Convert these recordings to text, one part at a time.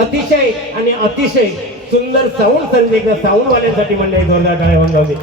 अतिशय आणि अतिशय सुंदर साऊंड संदेश साऊंड वाल्यांसाठी मंडळी जोरदार टाळ्या वाजवते.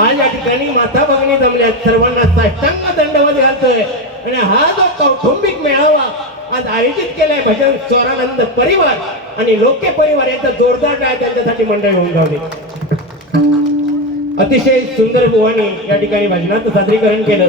आज या ठिकाणी माता भगिनी जमल्या, सर्वांना साष्टांग दंडवत घालतोय आणि हा जो कौटुंबिक मेळावा आज आयोजित केलाय भजन स्वरानंद परिवार आणि लोके परिवार यांचा जोरदार टाळ्या त्यांच्यासाठी मंडळी होऊन जावली. अतिशय सुंदर बुवानी या ठिकाणी भजनाचं सादरीकरण केलं.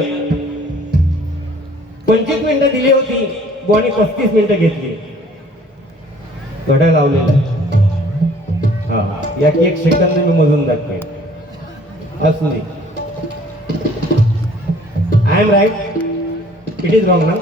25 मिनिटं दिली होती, बुवानी 35 मिनिटं घेतली. घड्याळ लावलेला हा या एक सेकंद मी मोजून दाखवेन. असू दे. I am right. It is wrong ना.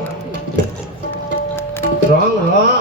रॉंग रॉंग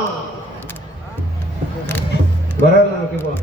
बरोबर ना. ओके बोला.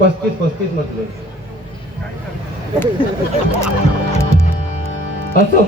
35 म्हटलं. असो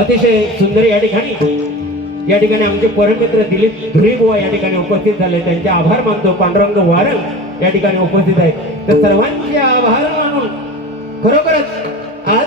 अतिशय सुंदर या ठिकाणी आमचे परममित्र दिलीप धुरीबुवा या ठिकाणी उपस्थित झाले. त्यांचे आभार मानतो. पांडुरंग वारंग या ठिकाणी उपस्थित आहेत. तर सर्वांचे आभार मानून खरोखरच आज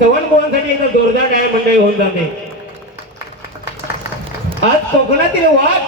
चव्हाणबुवांसाठी एकदा जोरदार टाळ्या मंडळी होऊन जाते. आज कोकणातील वाघ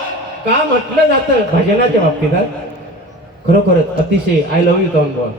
का म्हटलं जातं भजनाच्या बाबतीत. खरोखरच अतिशय आय लव्ह यू चव्हाणबुवा.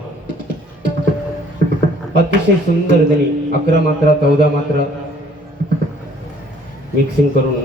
अतिशय सुंदर त्यांनी 11 मात्रा 14 मात्रा मिक्सिंग करून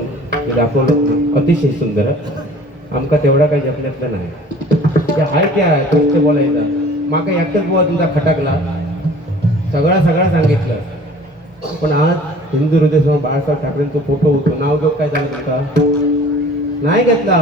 दाखवलं. अतिशय सुंदर. आमका तेवढा काही जपण्यातलं नाही. त्या हाय त्या गोष्ट बोलायचा माका एकच बुवा तुमचा खटकला. सगळा सांगितलं. पण आज हिंदू हृदय समोर बाळासाहेब ठाकरेंचा फोटो होतो. नाव घेऊ काय झालं का नाही घेतला.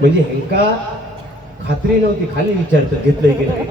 म्हणजे हेंका खात्री नव्हती. खाली विचारतं घेतलंय की नाही.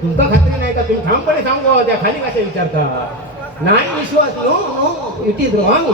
तुमका खात्री नाही का. तुम्ही ठामपणे सांगू त्या खाली कशा विचारता. नाही विश्वास. No it is wrong.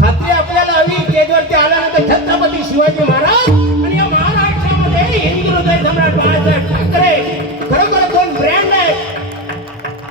खात्री आपल्याला हवी. स्टेजवरती आल्यानंतर छत्रपती शिवाजी महाराज आणि या महाराष्ट्रामध्ये हिंदू हृदय सम्राट बाळासाहेब ठाकरे खरोखर 2 ब्रँड आहेत.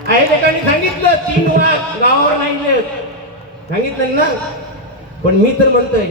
आई लोकांनी सांगितलं 3 वाघ गावावर नाही सांगितलं ना. पण मी तर म्हणतोय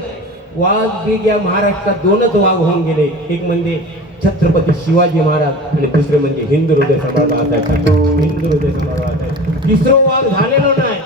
वाघ बिग या महाराष्ट्रात 2च वाघ होऊन गेले. एक म्हणजे छत्रपती शिवाजी महाराज आणि दुसरे म्हणजे हिंदू हृदय सम्राट बाळासाहेब ठाकरे. हिंदू हृदय सम्राट बाळासाहेब. 3रा वाघ झालेलो नाही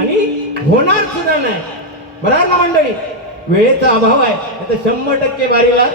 आणि होणार सुद्धा नाही. बरोबर ना मंडळी. वेळेचा अभाव आहे. आता 100% बारीला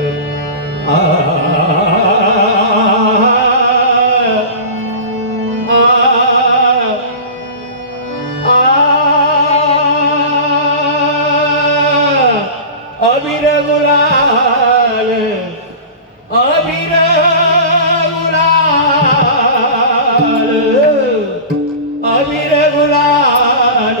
अबीर गुलाल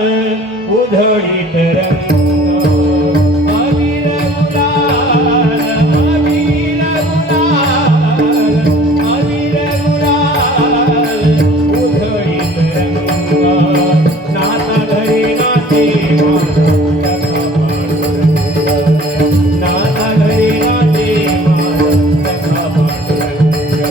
उधळीत रंग.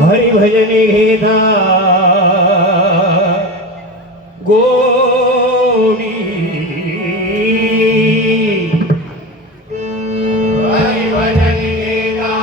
हरिभजने घेता गोडी. हरिभजने घेता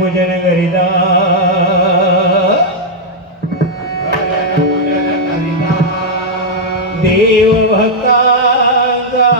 पूजन करिता देव भक्तांचा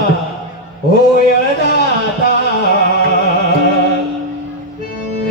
होय दाता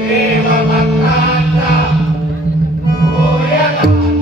देव भक्तांचा होय दाता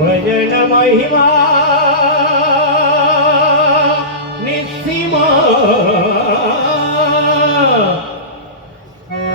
भजन महिमा निस्सीमा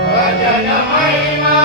भजन महिमा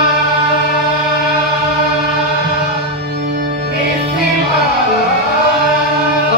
निस्सीमा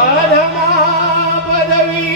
अधमा पदवी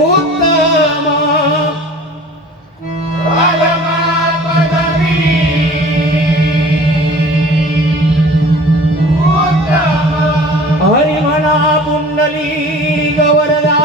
उत्तम अधमा पदवी उत्तम हरिमना पुंडली गवरदा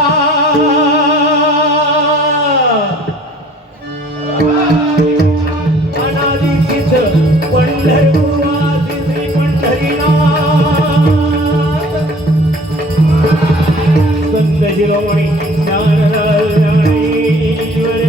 अनादिसिद्ध पंढरपुरासी श्री पंढरीनाथ संत शिरोमणी ज्ञानराज ज्ञानेश्वर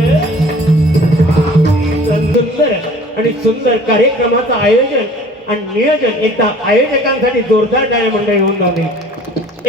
सुंदर आणि सुंदर कार्यक्रमाचं आयोजन आणि नियोजन एकदा आयोजकांसाठी जोरदार टाळ्या मंडळी होऊन जाते.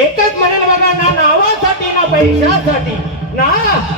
एकच म्हणेल बघा, ना नावासाठी ना पैशासाठी, ना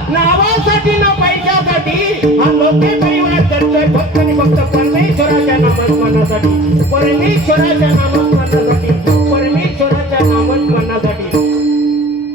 नावासाठी ना पैशासाठी हा लोके परिवार करतोय फक्त आणि फक्त परमेश्वराच्या नामस्मरणासाठी, परमेश्वराच्या नामस्मरणासाठी, परमेश्वराच्या नामस्मरणासाठी.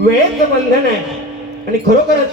वेळेचं बंधन आहे आणि खरोखरच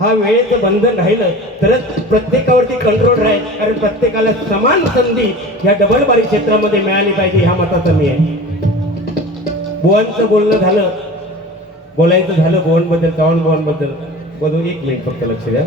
हा वेळेचं बंधन राहिलं तरच प्रत्येकावरती कंट्रोल राहील, कारण प्रत्येकाला समान संधी या डबलबारी क्षेत्रामध्ये मिळाली पाहिजे ह्या मताचा मी आहे. बुवांचं बोलणं झालं, बोलायचं झालं बुवांबद्दल, चव्हाण बुवांबद्दल. बघू एक मिनिट फक्त लक्ष द्या.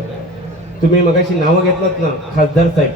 तुम्ही मगाशी नावं घेतलात ना, खासदार साहेब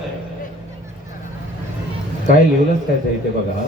काय लिहिलंच काय तरी ते बघा.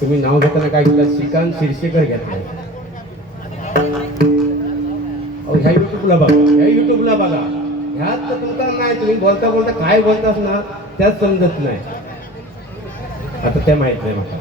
तुम्ही नाव घेताना काय घेतलं, श्रीकांत शिरसेकर घेतलं. ह्या युट्यूबला बघा, ह्या युट्यूबला बघा, ह्यात तर तुमचा नाही. तुम्ही बोलता बोलता काय बोलतास ना त्याच समजत नाही. आता त्या माहित नाही मला,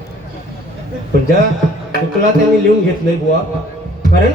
पण ज्या चुकला त्यांनी लिहून घेतलंय बुवा, कारण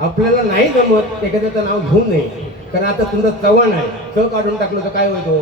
आपल्याला नाही जमत एखाद्याचं नाव घेऊन नये. कारण आता तुमचं चव्हाण आहे, च काढून टाकलं तर काय होतो,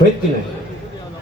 होत की नाही.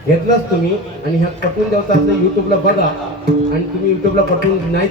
घेतलाच तुम्ही आणि ह्या पटवून द्यावता असं युट्यूबला बघा, आणि तुम्ही युट्यूबला पटवून नाही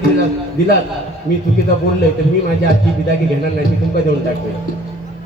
दिलात मी चुकीचा बोललोय तर मी माझी आजची बिदागी घेणार नाही, मी तुमका देऊन टाकतोय.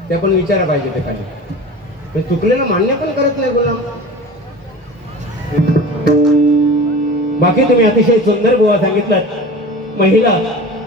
त्या पण विचारा पाहिजे ते खाली. चुकलेलं मान्य पण करत नाही गुलाम. बाकी तुम्ही अतिशय सुंदर गोवा सांगितलं. महिला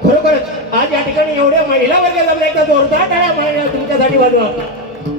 खरोखरच आज या ठिकाणी एवढ्या महिला वर्ग जमल्या, एकदा जोरदार टाळ्या महिला तुमच्यासाठी वाजवा.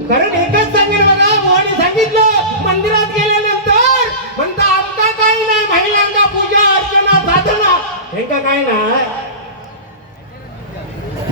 कारण एकच सांगेल बघा, गोवाने सांगितलं मंदिरात गेल्यानंतर म्हणता आमका काही नाही, महिलांना पूजा अर्चना साधना हेंका काय नाही.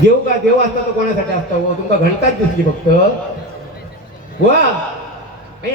देव का देव असता तो कोणासाठी असता हो, तुमका घंटाच दिसली फक्त वा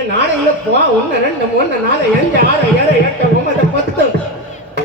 नाड ಇಲ್ಲ ಪೋ ಒನ್ನ ರೆಂಡು ಮೂನ್ನ ನಾಳೆ ಎಂಜ ಆರು ಎರ ಎಟ್ಟ ಒಮ್ಮದ पत्त.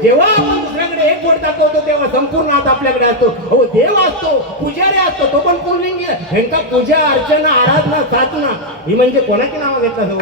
जेव्हा आपण दुसऱ्याकडे एक बोट दाखवतो तेव्हा संपूर्ण हात आपल्याकडे असतो. अहो देव असतो, पुजारी असतो, तो पण पुल्लिंगी. ह्यांका पूजा अर्चना आराधना साधना ही म्हणजे कोणाची नावं घेतलं हो.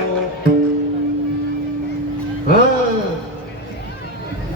हा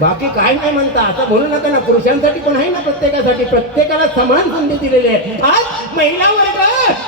बाकी काय नाही म्हणता असं म्हणू नका ना. पुरुषांसाठी पण आहे ना, प्रत्येकासाठी, प्रत्येकाला समान संधी दिलेली आहे. आज महिला वर्ग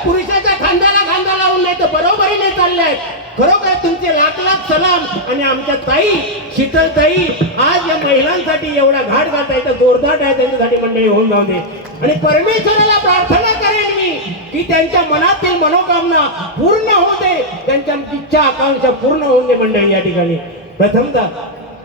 पुरुषाच्या खांद्याला खांदा लावून नाही तर बरोबरीने चाललाय. खरोखर तुमचे लाख लाख सलाम. आणि आमच्या ताई शीतल ताई आज या महिलांसाठी एवढा घाट घालता येतं, जोरदार आहे त्यांच्यासाठी मंडळी होऊन जाऊ दे. आणि परमेश्वराला प्रार्थना करेन मी की त्यांच्या मनातील मनोकामना पूर्ण होऊ दे, त्यांच्या इच्छा आकांक्षा पूर्ण होऊन दे. मंडळी या ठिकाणी प्रथमतः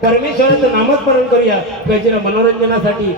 परमेश्वराचं नामस्मरण करूया. गजर मनोरंजनासाठी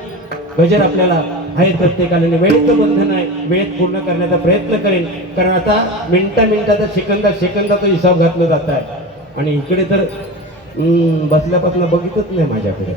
गजर आपल्याला आहे प्रत्येकाला. वेळेचं बंधन आहे, वेळेत पूर्ण करण्याचा प्रयत्न करेन, कारण आता मिनिटाचा सेकंदाचा हिसाब घातला जात आहे. आणि इकडे तर बसल्यापासून बघितच नाही माझ्याकडे.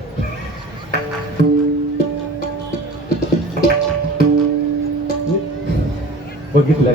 बघितलं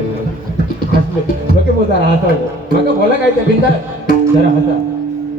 हसले बोला हसा मग बोला काय त्या बिंदा जरा हसा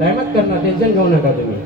टायमात करणार, टेन्शन घेऊ नका तुम्ही.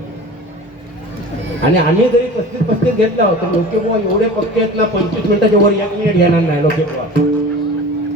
आणि आम्ही जरी 35 घेतला होतो लोके बुवा एवढे पक्के आहेत ना, 25 मिनिटाच्या वर 1 मिनिट घेणार नाही लोके बुवा.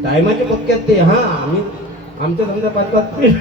टायमाचे पक्के आहेत ते. हा आम्ही आमच्या समजा 5-5 मिनिट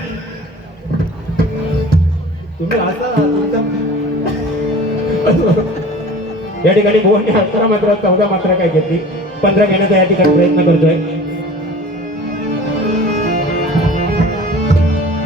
तुम्ही असा तुमचा या ठिकाणी बुवांनी 11 मात्रा 14 मात्रा काय घेतली. 15 घेण्याचा या ठिकाणी प्रयत्न करतोय.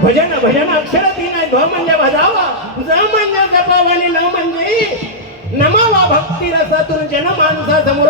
भजन भजन अक्षर तीन आहे. भ म्हणजे भजावा, ज म्हणजे जपावा आणि न म्हणजे नमावा. भक्ती रसातून जन माणसा समोर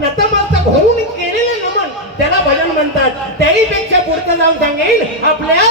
नतमस्तक होऊन केलेले नमन त्याला भजन म्हणतात. त्याहीपेक्षा पुढचं जाऊन सांगेल आपल्या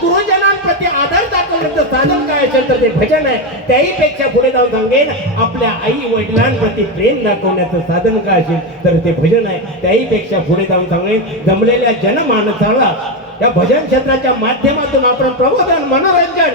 गुरुजनांप्रती आदर दाखवण्याचं साधन काय असेल तर ते भजन आहे. त्याहीपेक्षा पुढे जाऊन सांगेल आपल्या आई वडिलांप्रती प्रेम दाखवण्याचं साधन काय असेल तर ते भजन आहे. त्याहीपेक्षा पुढे जाऊन सांगेल जमलेल्या जनमानसाला या भजन क्षेत्राच्या माध्यमातून आपण प्रबोधन मनोरंजन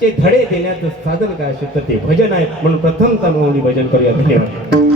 चे धडे देण्याचं साधन काय असेल तर ते भजन आहे. म्हणून प्रथम तरुणी भजन करूया. धन्यवाद.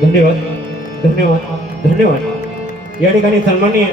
धन्यवाद धन्यवाद धन्यवाद. या ठिकाणी सन्माननीय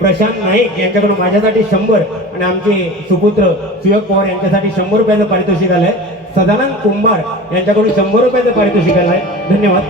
प्रशांत नाईक यांच्याकडून माझ्यासाठी 100 आणि आमचे सुपुत्र सुयोग पवार यांच्यासाठी 100 रुपयाचं पारितोषिक आलंय. सदानंद कुंभार यांच्याकडून 100 रुपयाचं पारितोषिक आलंय. धन्यवाद.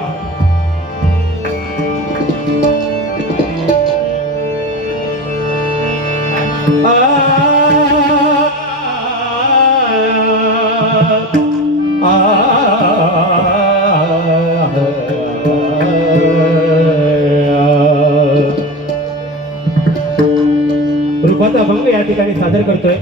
रूपाचा अभंग या ठिकाणी सादर करतोय.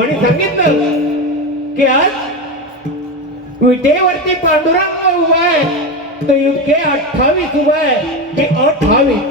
आणि सांगितलं की आज विटेवरती पांडुरंग उभा आहे तर युके 28 उभा आहे की 28.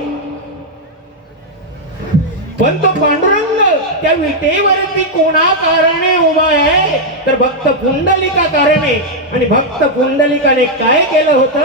पण तो पांडुरंग त्या विटेवरती कोणा कारणे उभा आहे तर भक्त पुंडलिका कारणे. आणि भक्त पुंडलिकाने काय केलं होतं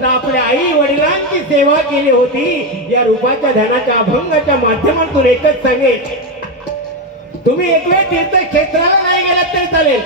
तर आपल्या आई वडिलांची सेवा केली होती. या रूपाच्या ध्यानाच्या अभंगाच्या माध्यमातून एकच सांगेल, तुम्ही एक वेळ तीर्थक्षेत्राला नाही गेलात तरी चालेल,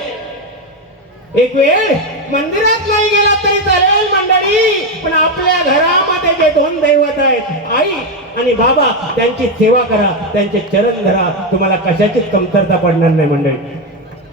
एक वेळ मंदिरात नाही गेला तरी चालेल मंडळी, पण आपल्या घरामध्ये जे 2 दैवत आहेत आई आणि बाबा त्यांची सेवा करा, त्यांचे चरण धरा. तुम्हाला कशाचीच कमतरता पडणार नाही मंडळी.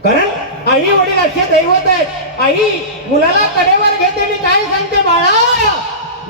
कारण आई वडील असे दैवत आहेत. आई मुलाला कडेवर घेते, मी काय सांगते बाळा,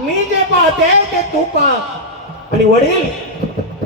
मी जे पाहते ते तू पहा. आणि वडील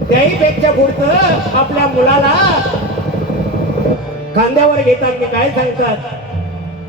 त्याही पेक्षा पुढचं आपल्या मुलाला खांद्यावर घेतात, मी काय सांगतात,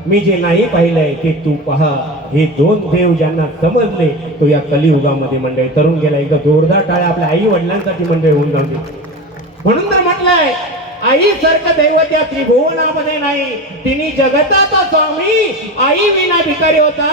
मी जे नाही पाहिलंय ते तू पहा. हे 2 देव ज्यांना समजले तो या कलियुगामध्ये मंडळी तरुण गेला. एकदा जोरदार टाळ्या आपल्या आई वडिलांसाठी मंडळी होऊन जाते. म्हणून तर म्हटलंय आई सारखं दैवत या त्रिभुवनामध्ये नाही. तिने जगताचा स्वामी आई विना भिकारी होता.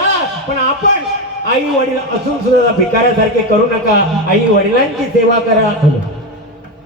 पण आपण आई वडील असून सुद्धा भिकाऱ्यासारखे करू नका. आई वडिलांची सेवा करा.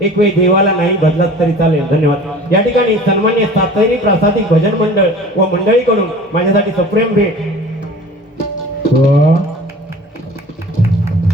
एक वेळ देवाला नाही बदलत तरी चालेल. धन्यवाद. या ठिकाणी सन्मान्य सातहिनी प्रासादिक भजन मंडळ व मंडळीकडून माझ्यासाठी सप्रेम भेट.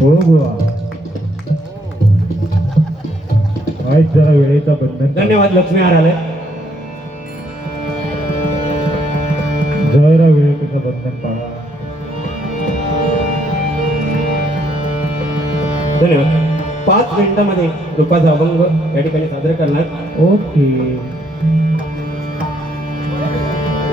हो बुवा, जरा वेळेचा बंधन. धन्यवाद. लक्ष्मीहार आले. जरा वेळेचं बंधन पहा. धन्यवाद. 5 मिनिटांमध्ये रूपाचा अभंग या ठिकाणी सादर करणार. ओके.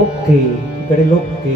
ओके. इकडे लोके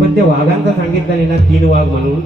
पण ते वाघांचा सांगितलं ना 3 वाघ म्हणून.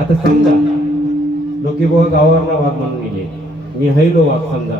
आता समजा लोके बुवा गावावरनं वाघ म्हणून गेले, मी हैलो वाघ समजा,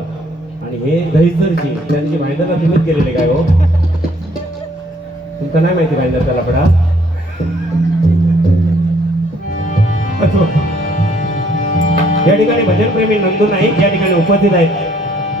आणि हे दहीसरची त्यांची भाईंदरला तुम्हीच गेलेले काय हो? तुमचं नाही माहिती भाईंदरचा लफडा? या ठिकाणी भजन प्रेमी नंदू नाईक या ठिकाणी उपस्थित आहेत.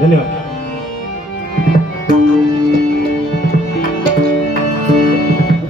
धन्यवाद.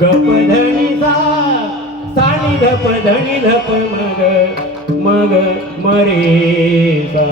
गपधनी सा सानी धप धनी धप मग मग मरे सा.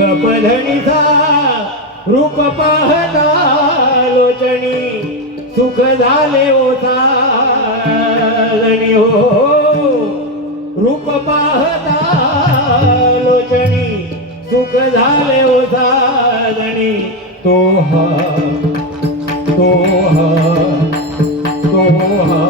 गपधनी सा रूप पाहता लोचनी सुख झाले ओसा हो. रूप पाहता लोचनी सुख झाले ओसा तो हा तो हा तो हा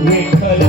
विठ्ठल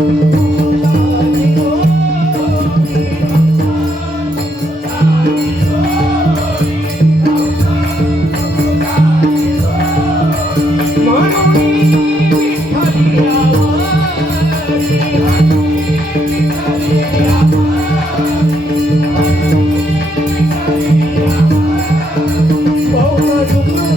आहे